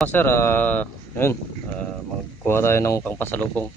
Sir, yun, magkuha tayo ng pangpasalubong.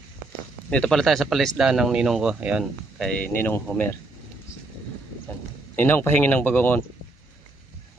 Dito pala tayo sa palisdaan ng ninong ko. Ayan, kay Ninong Homer. Ayan. Ninong, pahingi ng bagongon.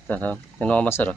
Ito, ninong ka master.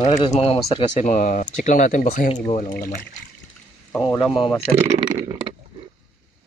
Mga ito mga master kasi mga check lang natin baka yung iba walang laman. Pangulam mga master.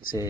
Kasi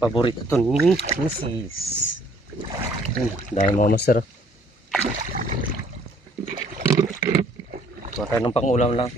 paborito ito ni Mrs. Dahil mga master. Kuha tayo ng pangulam lang.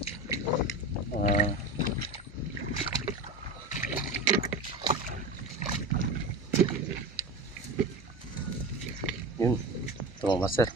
Yun, ito mga master.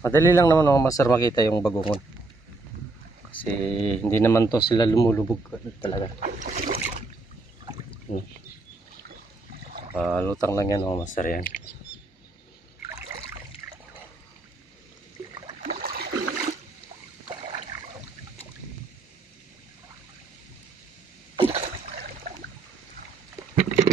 Madali lang naman mga master makita yung bagongon. Kasi hindi naman to sila lumulubog talaga. Lutang lang yan mga master yan.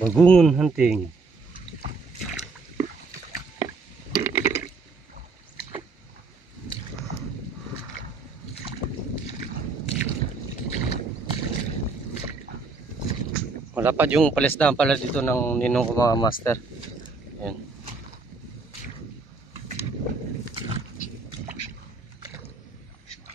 Bagongon hunting. Malapad yung palisdaan pala dito ng ninong ko mga master. Ayan.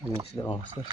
Ayan sila mga master.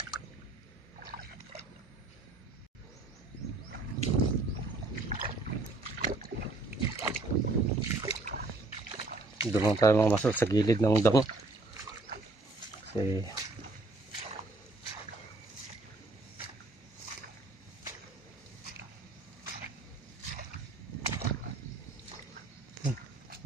Doon tayo mga master sa gilid ng damo. Kasi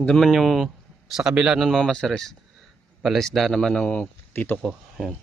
naman yung sa kabila ng mga masteres palaisda naman ng tito ko. Ayan.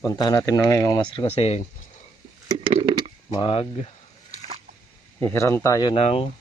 Puntahan natin na ngayon mga master kasi hihiram tayo ng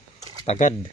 tagad.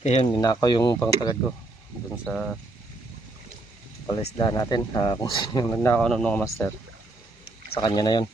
Ayun, ninakaw yung pang tagad ko dun sa palaisda natin. Kung sino yung nagnakaw ng mga master, sa kanya na yun.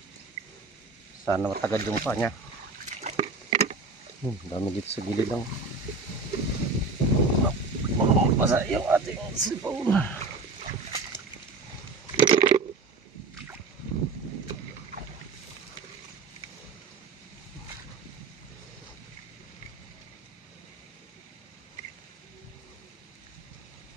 Sana matagad yung pa niya. Dami dito sa gilid lang. Basa yung ating sipon.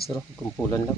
Masarap, kumpulan lang.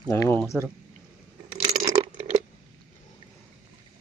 Dami mo masarap.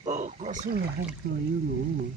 Oh, kaso nahag tayo no.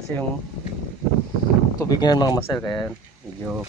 Kasi yung tubig nga mga master kaya medyo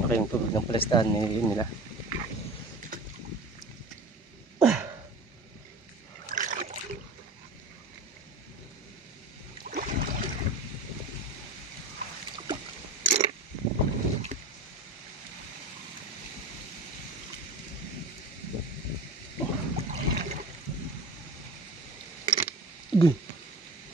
okay yung tubig ng palisdaan nila.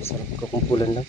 Masarap kakumpulan lang.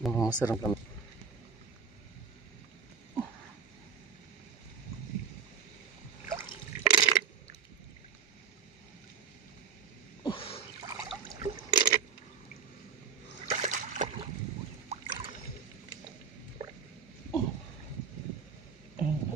Mga masarap kami.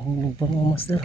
Ang pa mga master.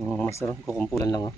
Mga master, kukumpulan lang.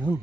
Yun.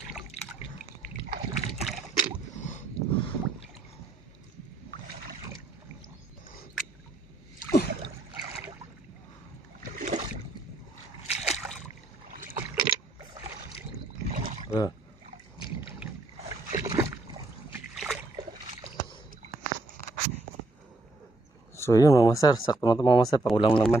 So yun mga master, sakto na ito mga master, pang ulam naman.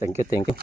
Thank you, thank you.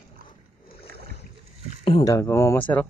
Dami pa mga master, oh.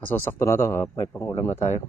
Kaso sakto na ito, may pang ulam na tayo.